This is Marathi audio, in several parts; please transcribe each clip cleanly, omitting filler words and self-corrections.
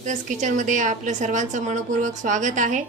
सुधास किचन मध्ये आपलं सर्वांचं मनपूर्वक स्वागत आहे।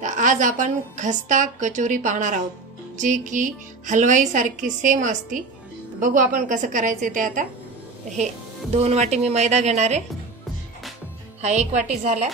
तर आज आपण खस्ता कचोरी पाहणार आहोत, जी की हलवाई सारखी सेम असती। बघू आपण कसं करायचं ते। आता हे 2 वाटी मी मैदा घेणार आहे। हा 1 वाटी झाला,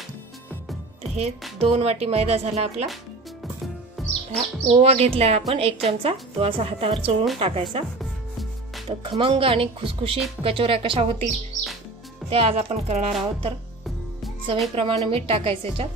तर हे 2 वाटी मैदा झाला आपला। हा ओवा घेतलाय आपण 1 चमचा, तो असा हातावर चोळून टाकायचा। तर खमंग आणि खुसखुशीत कचोऱ्या कशा होतील ते आज आपण करणार आहोत। तर चवीप्रमाणे मीठ टाकायचं याच्यात।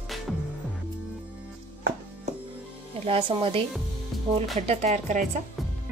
याला असं मध्ये गोल खड्डा तयार करायचा।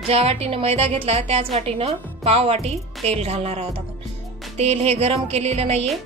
ज्या वाटीने मैदा घेतला त्याच वाटीने पाव वाटी तेल घालणार आहोत आपण। तेल हे गरम केलेलं नाहीये,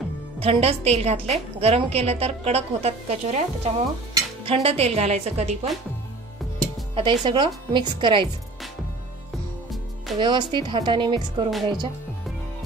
थंडच तेल घातले। गरम केलं तर कडक होतात कचोऱ्या, त्याच्यामुळे थंड तेल घालायचं कधी पण। आता हे सगळं मिक्स करायचं, तर व्यवस्थित हाताने मिक्स करून घ्यायच्या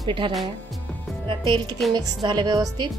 पिठाला। तेल किती मिक्स झाले व्यवस्थित।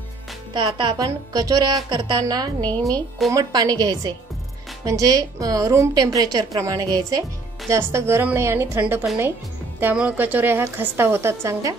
तर आता आपण कचोऱ्या करताना नेहमी कोमट पाणी घ्यायचे, म्हणजे रूम टेम्परेचर प्रमाणे घ्यायचे। जास्त गरम नाही आणि थंड पण नाही, त्यामुळे कचोऱ्या ह्या खस्ता होतात चांगल्या।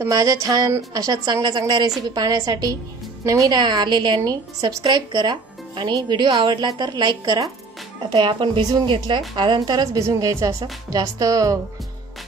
तर माझ्या छान अशा चांगल्या रेसिपी पाहण्यासाठी नवीन आलेल्यांनी सबस्क्राइब करा आणि व्हिडिओ आवडला तर लाईक करा। आता आपण भिजवून घेतलंय, आधांतरच भिजवून घ्यायचं। असं जास्त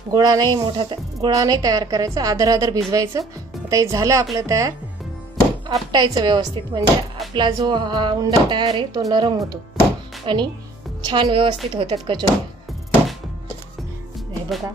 गोळा नाही, मोठा गोळा नाही तयार करायचा, आधर भिजवायचं। आता हे झालं आपलं तयार। आपटायचं व्यवस्थित, म्हणजे आपला जो हा उंडा तयार आहे तो नरम होतो आणि छान व्यवस्थित होतात कचोऱ्या। हे बघा,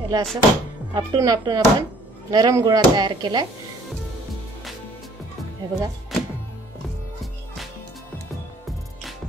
याला असं आपटून आपण नरम गोळा तयार केलाय। हे बघा,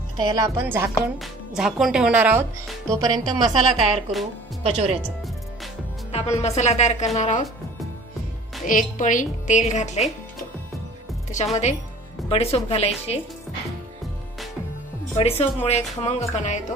आता याला आपण झाकून ठेवणार आहोत, तोपर्यंत मसाला तयार करू कचोऱ्याचा। आपण मसाला तयार करणार आहोत। 1 पळी तेल घातले, त्याच्यामध्ये बडीशोप घालायची। बडीशोपमुळे खमंगपणा येतो।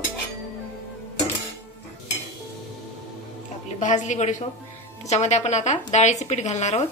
आपली भाजली बडीशोप, त्याच्यामध्ये आपण आता डाळीचे पीठ घालणार आहोत,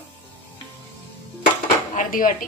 अर्धी वाटी।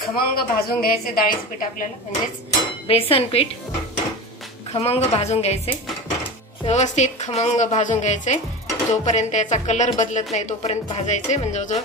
खमंग भाजून घ्यायचे डाळीचे पीठ आपल्याला, म्हणजेच बेसन पीठ खमंग भाजून घ्यायचे, व्यवस्थित खमंग भाजून घ्यायचे। जोपर्यंत याचा कलर बदलत नाही तोपर्यंत भाजायचे, म्हणजे जो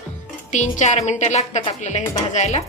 3-4 मिनिटं लागतात आपल्याला हे भाजायला।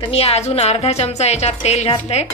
तर मी अजून अर्धा चमचा याच्यात तेल घातलंय,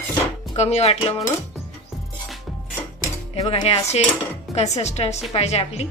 कमी वाटलं म्हणून। हे बघा, हे अशी कन्सिस्टन्सी पाहिजे आपली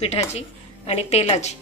पिठाची आणि तेलाची।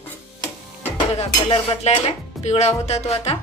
बघा, कलर बदलायला पिवळा होता तो, आता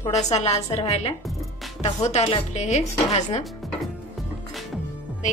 थोडासा लालसर व्हायला। आता होत आलं आपले हे भाजणं।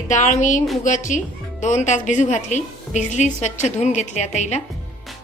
डाळ मी मुगाची 2 तास भिजू घातली, भिजली, स्वच्छ धुवून घेतली। आता हिला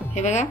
हे बघा,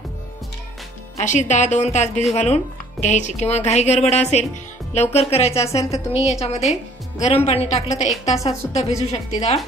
अशी डाळ 2 तास भिजू घालून घ्यायची। किंवा घाई गडबड असेल, लवकर करायचं असेल तर तुम्ही याच्यामध्ये गरम पाणी टाकलं तर 1 तासात सुद्धा भिजू शकते डाळ।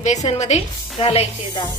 बेसन मध्ये घालायची डाळ।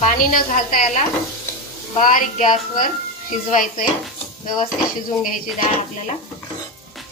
पाणी न घालता याला बारीक गॅसवर शिजवायचंय, व्यवस्थित शिजवून घ्यायची डाळ आपल्याला।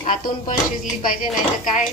आतून पण शिजली पाहिजे, नाही तर काय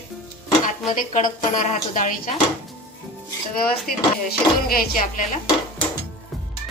आतमध्ये कडकपणा राहतो डाळीच्या। तर व्यवस्थित शिजवून घ्यायची आपल्याला।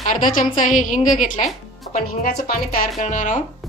अर्धा चमचा हे हिंग घेतलाय, आपण हिंगाचं पाणी तयार करणार आहोत।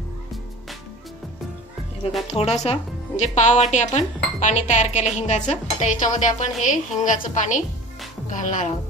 हे बघा, थोडंसं म्हणजे पाव वाटी आपण पाणी तयार केलं हिंगाचं। तर याच्यामध्ये आपण हे हिंगाचं पाणी घालणार आहोत।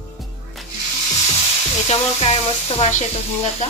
याच्यामुळे काय मस्त वास येतो हिंगाचा।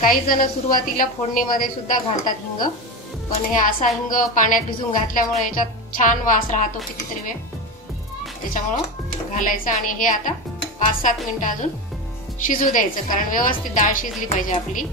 काही जण सुरुवातीला फोडणीमध्ये सुद्धा घालतात हिंग, पण हे असा हिंग पाण्यात भिजून घातल्यामुळे याच्यात छान वास राहतो कितीतरी वेळ, त्याच्यामुळं घालायचं। आणि हे आता 5-7 मिनिटं अजून शिजू द्यायचं, कारण व्यवस्थित डाळ शिजली पाहिजे आपली।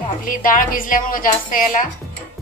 तर आपली डाळ भिजल्यामुळे जास्त याला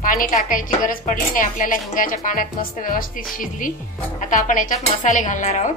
पाणी टाकायची गरज पडली नाही आपल्याला, हिंगाच्या पाण्यात मस्त व्यवस्थित शिजली। आता आपण याच्यात मसाले घालणार आहोत।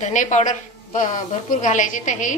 धने पावडर भरपूर घालायची, तर हे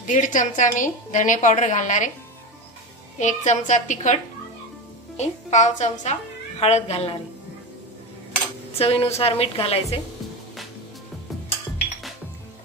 1.5 चमचा मी धने पावडर घालणार आहे। 1 चमचा तिखट, 1/2 चमचा हळद घालणार आहे। चवीनुसार मीठ घालायचे।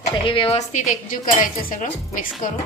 आता हे व्यवस्थित एकजीव करायचं, सगळं मिक्स करून।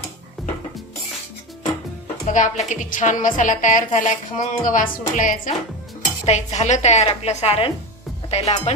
बघा, आपला किती छान मसाला तयार झालाय, खमंग वास सुटला याचा। आता हे झालं तयार आपलं सारण। आता याला आपण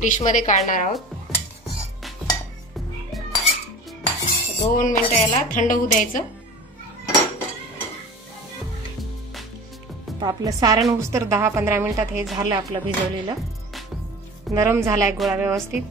डिश मध्ये काढणार आहोत। 2 मिनिटं याला थंड होऊ द्यायचं। तर आपलं सारण होस तर 10-15 मिनिटात हे झालं आपलं भिजवलेलं. नरम झालाय गोळा व्यवस्थित.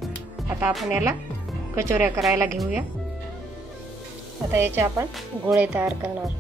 आता आपण याला कचोऱ्या करायला घेऊया. आता याचे आपण गोळे तयार करणार.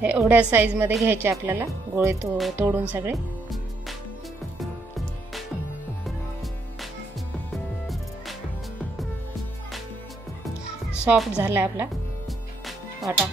हे एवढ्या साईज मध्ये घ्यायचे आपल्याला गोळे तोडून सगळे. सॉफ्ट झालाय आपला आटा.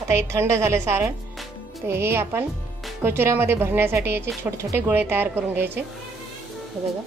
आता हे थंड झाले सारण. तर हे आपण कचोऱ्यामध्ये भरण्यासाठी याचे छोटे छोटे गोळे तयार करून घ्यायचे. हे बघा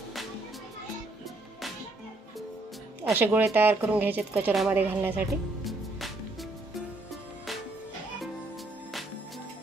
असे गोळे तयार करून घ्यायचे कचोऱ्यामध्ये घालण्यासाठी.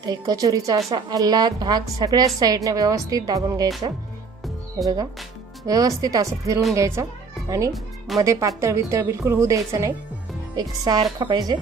तर कचोरीचा असा आल्हाद भाग सगळ्या साईडने व्यवस्थित दाबून घ्यायचं. हे बघा व्यवस्थित असं फिरून घ्यायचं आणि मध्ये पातळ वितळ बिलकुल होऊ द्यायचं नाही. एक सारखं पाहिजे.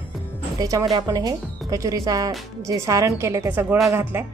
त्याच्यामध्ये आपण हे कचोरीचा जे सारण केलं त्याचा गोळा घातलाय.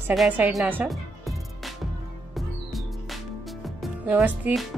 सगळ्या साईडने असं व्यवस्थित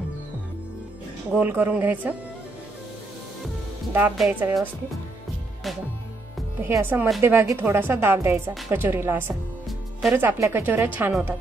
गोल करून घ्यायचं. दाब द्यायचा व्यवस्थित. बघा तर हे असं मध्यभागी थोडासा दाब द्यायचा कचोरीला असा, तरच आपल्या कचोऱ्या छान होतात.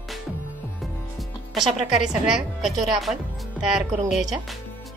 अशा प्रकारे सगळ्या कचोऱ्या आपण तयार करून घ्यायच्या.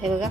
हे बघा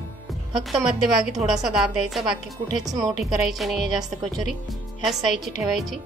फक्त मध्यभागी थोडासा दाब द्यायचा, बाकी कुठेच मोठी करायची नाही जास्त कचोरी. ह्याच साईजची ठेवायची.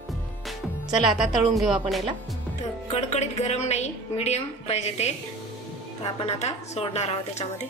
चला आता तळून घेऊ आपण याला. तर कडकडीत गरम नाही, मीडियम पाहिजे ते. तर आपण आता सोडणार आहोत त्याच्यामध्ये.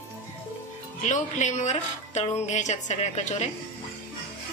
लो फ्लेमवर तळून घ्यायच्यात सगळ्या कचोऱ्या,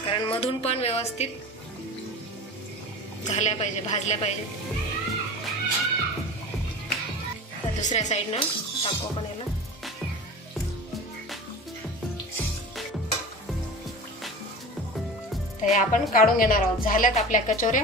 कारण मधून पण व्यवस्थित झाल्या पाहिजे, भाजल्या पाहिजे. दुसऱ्या साईडनं टाकू आपण याला. तर आपण काढून घेणार आहोत. झाल्यात आपल्या कचोऱ्या.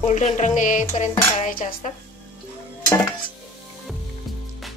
गोल्डन रंग येईपर्यंत तळायचे असतात.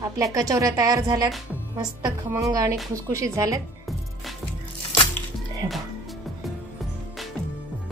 आपल्या कचोऱ्या तयार झाल्यात. मस्त खमंग आणि खुसखुशीत झाल्यात.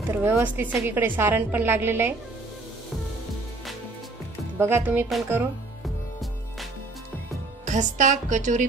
तर व्यवस्थित सगळीकडे सारण पण लागलेलं आहे. बघा तुम्ही पण करून. खस्ता कचोरी